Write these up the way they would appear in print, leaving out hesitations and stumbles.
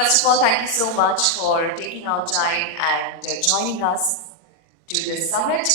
First of all, thank you so much for taking out time and joining us to this summit.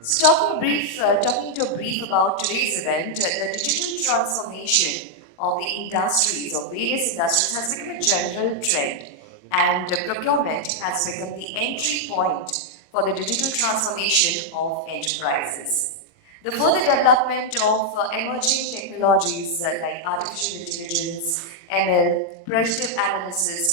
So talking to a brief about today's event, the digital transformation of the industries, of various industries, has become a general trend, and procurement has become the entry point for the digital transformation of enterprises. The further development of emerging technologies like artificial intelligence, ML, predictive analysis,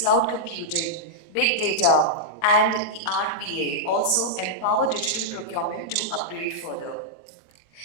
cloud computing, big data, and the RPA also empower digital procurement to upgrade further.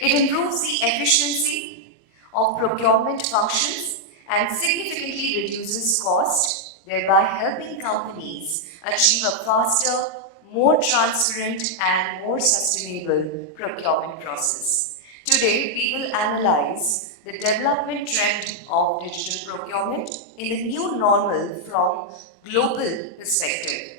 It improves the efficiency of procurement functions and significantly reduces cost, thereby helping companies achieve a faster, more transparent and more sustainable procurement process. Today, we will analyze the development trend of digital procurement in the new normal from global perspective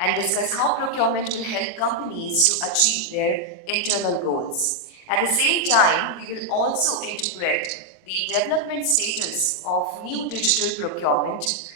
and discuss how procurement will help companies to achieve their internal goals. At the same time, we will also integrate the development status of new digital procurement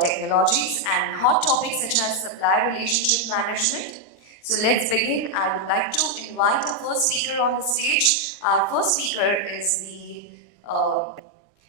technologies and hot topics such as supplier relationship management. So let's begin. I would like to invite our first speaker on the stage. Our first speaker is the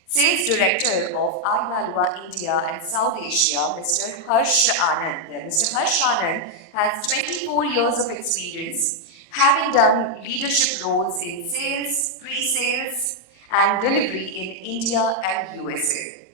Sales Director of Ivalua India and South Asia, Mr. Harsh Anand. Mr. Harsh Anand has 24 years of experience, having done leadership roles in sales, pre-sales, and delivery in India and USA.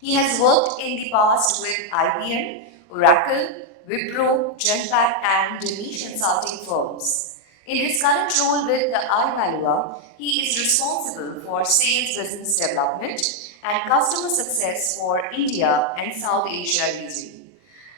He has worked in the past with IBM, Oracle, Wipro, Genpact, and niche consulting firms. In his current role with Ivalua, he is responsible for sales business development and customer success for India and South Asia region.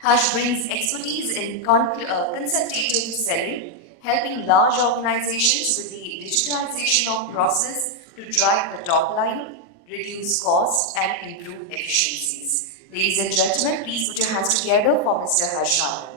Harsh brings expertise in consultative selling, helping large organizations with the digitalization of process to drive the top line, reduce costs, and improve efficiencies. Ladies and gentlemen, please put your hands together for Mr. Harsh Anand.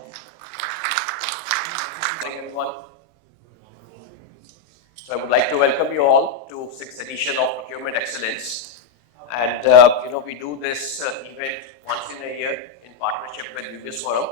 Good morning, everyone. So I would like to welcome you all to 6th edition of Procurement Excellence. And we do this event once in a year in partnership with UBS Forum.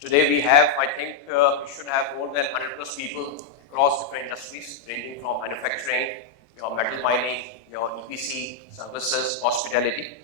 Today we have, I think, we should have more than 100 plus people across different industries, ranging from manufacturing, your metal mining, your EPC, services, hospitality.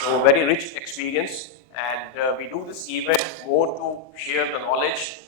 So very rich experience, and we do this event more to share the knowledge,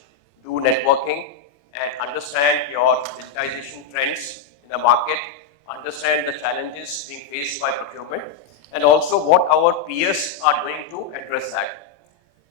do networking, and understand your digitization trends in the market, understand the challenges being faced by procurement, and also what our peers are doing to address that.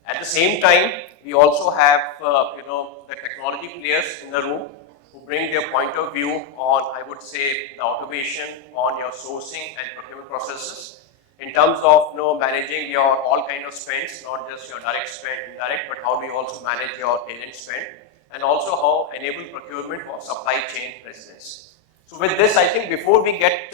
At the same time, we also have the technology players in the room who bring their point of view on, I would say, the automation on your sourcing and procurement processes in terms of managing your all kind of spends, not just your direct spend, indirect, but how do you also manage your agent spend, and also how enable procurement for supply chain resilience. So with this, I think before we get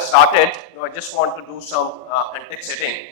started, I just want to do some context setting.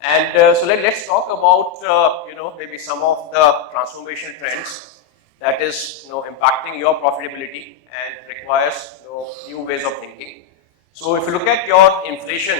And so let's talk about maybe some of the transformation trends that is impacting your profitability and requires new ways of thinking. So if you look at your inflation,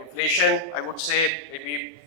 inflation, I would say maybe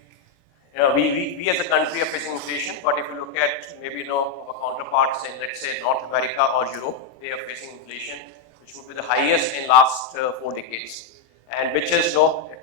we as a country are facing inflation, but if you look at maybe our counterparts in, let's say, North America or Europe, they are facing inflation, which would be the highest in last 4 decades, and which is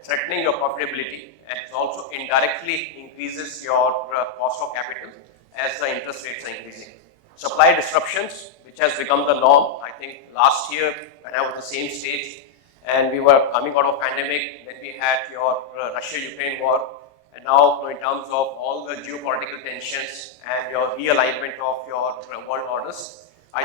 threatening your profitability, and it also indirectly increases your cost of capital as the interest rates are increasing. Supply disruptions, which has become the norm. I think last year when I was the same stage and we were coming out of pandemic, then we had your Russia-Ukraine war, and now in terms of all the geopolitical tensions and your realignment of your world orders, I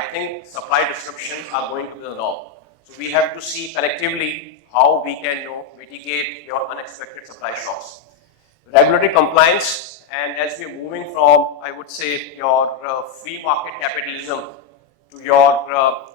think supply disruptions are going to be the norm. So we have to see collectively how we can mitigate your unexpected supply shocks. Regulatory compliance, and as we're moving from, I would say, your free market capitalism to your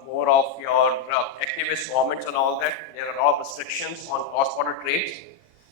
more of your activist governments and all that, there are a lot of restrictions on cross-border trade.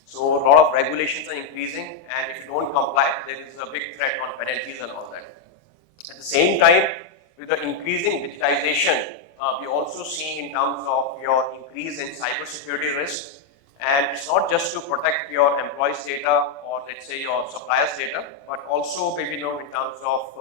So a lot of regulations are increasing, and if you don't comply, there is a big threat on penalties and all that. At the same time, with the increasing digitization, we also see in terms of your increase in cybersecurity risk And it's not just to protect your employees' data or let's say your suppliers' data, but also maybe in terms of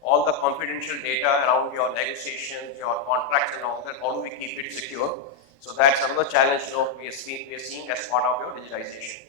all the confidential data around your negotiations, your contracts and all that, how do we keep it secure? So that's another challenge we are seeing as part of your digitization.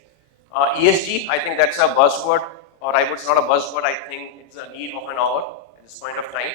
ESG, I think that's a buzzword, or I would say not a buzzword, I think it's a need of an hour at this point of time.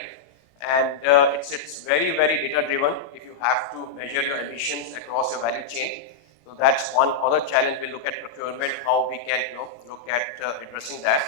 And it's very, very data driven if you have to measure your emissions across your value chain. So that's one other challenge we look at procurement, how we can look at addressing that.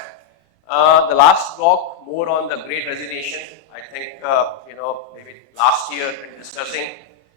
The last block, more on the great resignation. I think, maybe last year when discussing,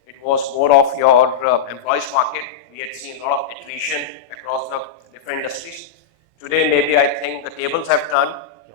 it was more of your employees market. We had seen a lot of attrition across the different industries. Today, maybe I think the tables have turned,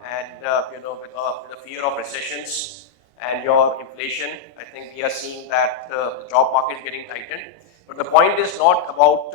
and with the fear of recessions and your inflation, I think we are seeing that the job market is getting tightened. But the point is not about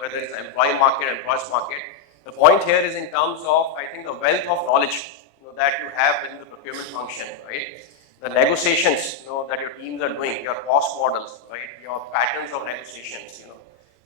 whether it's the employee market, employees market. The point here is in terms of, I think, the wealth of knowledge that you have within the procurement function, right? The negotiations that your teams are doing, your cost models, right? Your patterns of negotiations,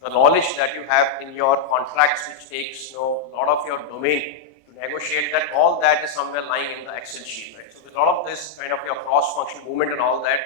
the knowledge that you have in your contracts, which takes a lot of your domain to negotiate that, all that is somewhere lying in the Excel sheet, right? So with all of this kind of your cross-functional movement and all that,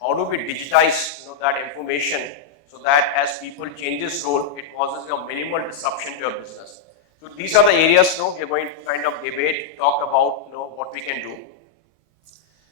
how do we digitize that information so that as people changes role, it causes a minimal disruption to your business. So these are the areas we are going to kind of debate, talk about what we can do.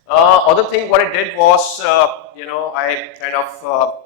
Other thing what I did was, I kind of,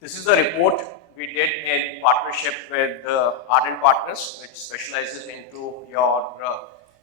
this is a report we did in partnership with Ardent Partners, which specializes into your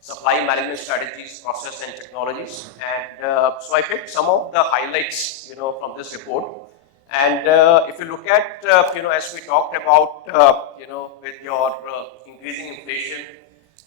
supply management strategies, process and technologies. And so I picked some of the highlights, from this report. And if you look at, as we talked about, with your increasing inflation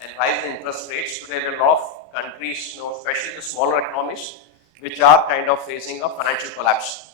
and rising interest rates, today there are a lot of countries, especially the smaller economies, which are kind of facing a financial collapse.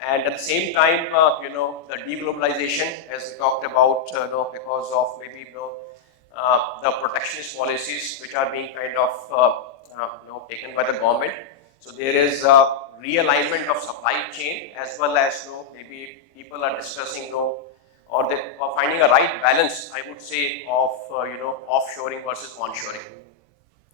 And at the same time, the deglobalization, as we talked about, because of maybe the protectionist policies which are being kind of taken by the government. So there is a realignment of supply chain, as well as maybe people are discussing or they are finding a right balance, I would say, of offshoring versus onshoring.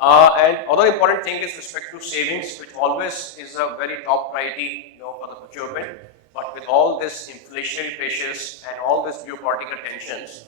And other important thing is respect to savings, which always is a very top priority for the procurement. But with all this inflationary pressures and all this geopolitical tensions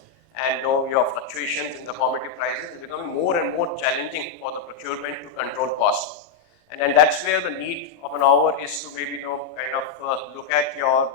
and your fluctuations in the commodity prices, it's becoming more and more challenging for the procurement to control costs. And then that's where the need of an hour is to maybe kind of look at your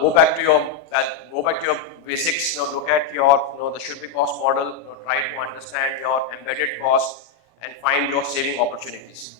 go back to your basics. Look at your the should be cost model. Try to understand your embedded cost and find your saving opportunities.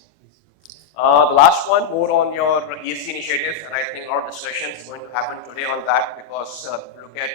The last one, more on your ESG initiatives, and I think a lot of discussion is going to happen today on that, because look at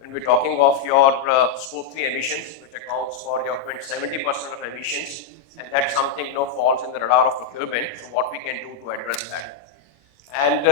when we're talking of your scope 3 emissions, which accounts for your 70% of emissions, and that's something falls in the radar of procurement. So what we can do to address that. And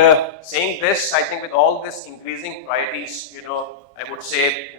saying this, I think with all this increasing priorities, I would say,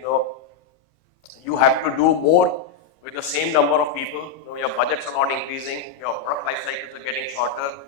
you have to do more with the same number of people. Your budgets are not increasing, your product life cycles are getting shorter,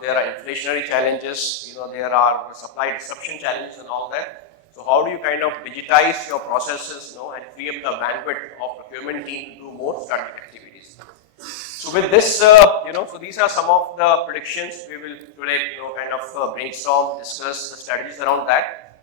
there are inflationary challenges, there are supply disruption challenges and all that. So how do you kind of digitize your processes, and free up the bandwidth of procurement team to do more strategic activities? So with this, so these are some of the predictions we will today, kind of brainstorm, discuss the strategies around that.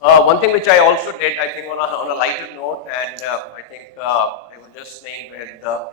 One thing which I also did, I think on a lighter note, and I think I was just playing with the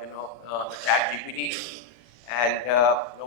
ChatGPT, and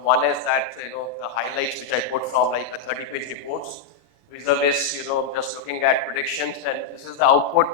one is that the highlights which I put from like a 30-page reports, vis-a-vis just looking at predictions, and this is the output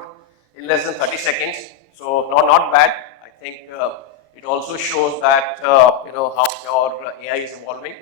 in less than 30 seconds. So not bad. I think it also shows that how your AI is evolving.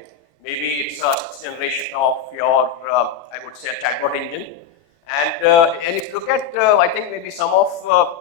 Maybe it's a generation of your I would say a chatbot engine. And if you look at I think maybe some of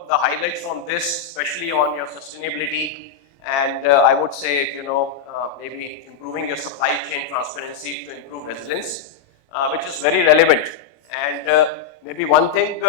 the highlights from this, especially on your sustainability, and I would say maybe improving your supply chain transparency to improve resilience, which is very relevant. And maybe one thing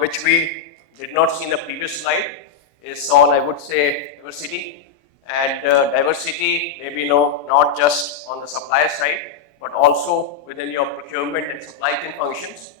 which we did not see in the previous slide is on, I would say, diversity. and diversity maybe not just on the supplier side, but also within your procurement and supply chain functions.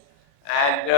And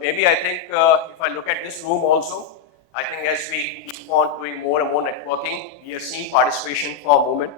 maybe I think if I look at this room also, I think as we keep on doing more and more networking, we are seeing participation for women,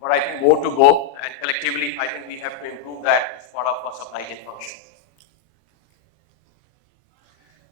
but I think more to go, and collectively I think we have to improve that as part of our supply chain function.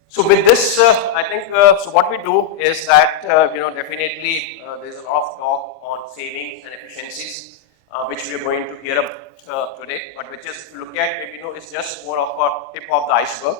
So with this, I think, so what we do is that, definitely there's a lot of talk on savings and efficiencies, which we are going to hear about today, but which is, if you look at, maybe, it's just more of a tip of the iceberg.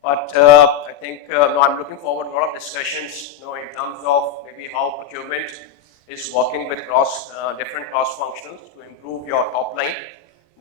But I think, I'm looking forward to a lot of discussions, in terms of maybe how procurement is working with different cross-functions to improve your top line.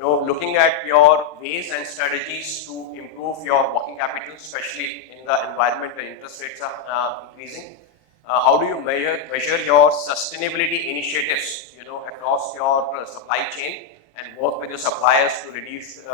Looking at your ways and strategies to improve your working capital, especially in the environment where interest rates are increasing. How do you measure your sustainability initiatives, across your supply chain and work with your suppliers to reduce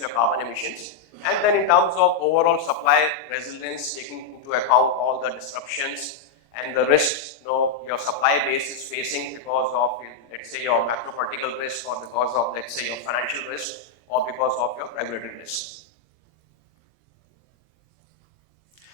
your carbon emissions? And then in terms of overall supply resilience, taking into account all the disruptions and the risks your supply base is facing because of, let's say, your macro political risk, or because of, let's say, your financial risk, or because of your regulatory risk.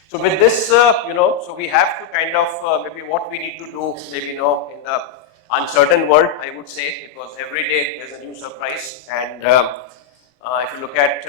So with this, so we have to kind of maybe what we need to do, maybe in the uncertain world, I would say, because every day there's a new surprise. And if you look at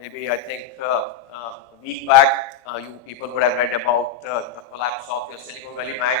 maybe I think a week back, you people would have read about the collapse of your Silicon Valley Bank.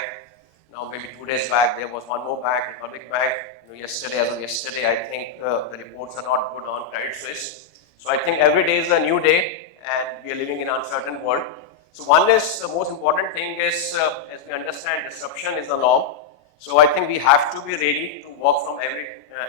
Now maybe 2 days back there was one more bank, Republic Bank. Yesterday, as of yesterday, I think the reports are not good on Credit Suisse. So I think every day is a new day, and we are living in an uncertain world. So one is, the most important thing is, as we understand, disruption is the norm. So I think we have to be ready to work from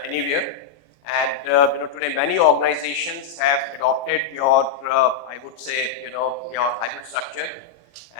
anywhere. And today many organizations have adopted your, I would say, your hybrid structure.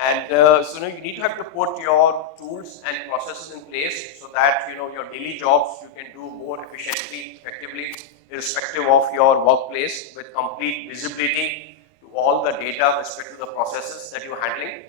And so you need to have to put your tools and processes in place so that your daily jobs you can do more efficiently, effectively, irrespective of your workplace, with complete visibility to all the data with respect to the processes that you're handling.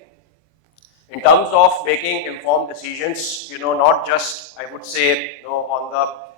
In terms of making informed decisions, not just, I would say, on the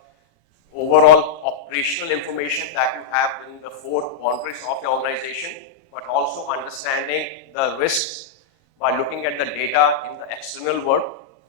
overall operational information that you have within the 4 boundaries of your organization, but also understanding the risks by looking at the data in the external world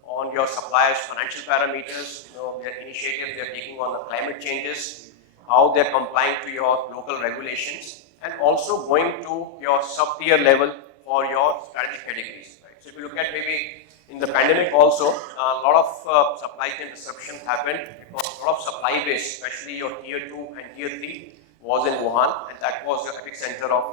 on your suppliers' financial parameters, their initiatives they're taking on the climate changes, how they're complying to your local regulations, and also going to your sub-tier level for your strategic categories. Right? So if you look at maybe in the pandemic also, a lot of supply chain disruption happened because a lot of supply base, especially your tier 2 and tier 3, was in Wuhan, and that was your epicenter of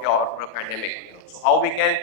your pandemic. So how we can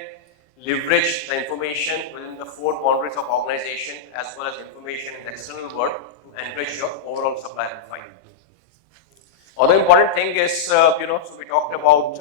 leverage the information within the 4 boundaries of organization as well as information in the external world to enrich your overall supply profile. Other important thing is, so we talked about,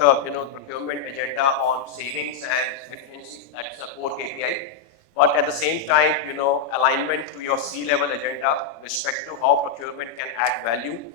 procurement agenda on savings and efficiency. That's a core KPI. But at the same time, alignment to your C-level agenda with respect to how procurement can add value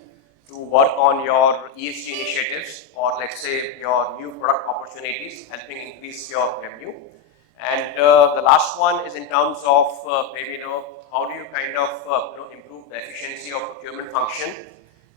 to work on your ESG initiatives, or let's say your new product opportunities, helping increase your revenue. And the last one is in terms of maybe how do you kind of improve the efficiency of procurement function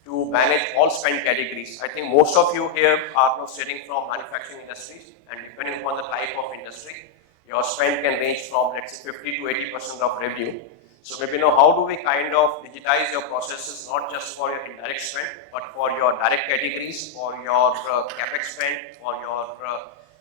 to manage all spend categories. I think most of you here are now sitting from manufacturing industries, and depending upon the type of industry, your spend can range from, let's say, 50 to 80% of revenue. So maybe how do we kind of digitize your processes, not just for your indirect spend, but for your direct categories, for your capex spend, for your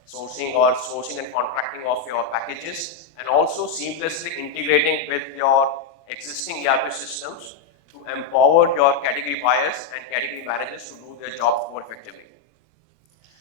sourcing and contracting of your packages, and also seamlessly integrating with your existing ERP systems to empower your category buyers and category managers to do their jobs more effectively.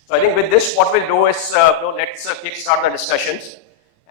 So I think with this, what we'll do is, let's kickstart the discussions.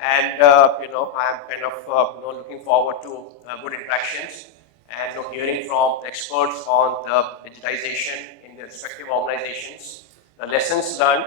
And I'm kind of looking forward to good interactions and hearing from experts on the digitization in their respective organizations, the lessons learned,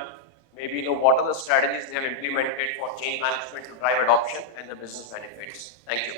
maybe what are the strategies they have implemented for change management to drive adoption and the business benefits. Thank you.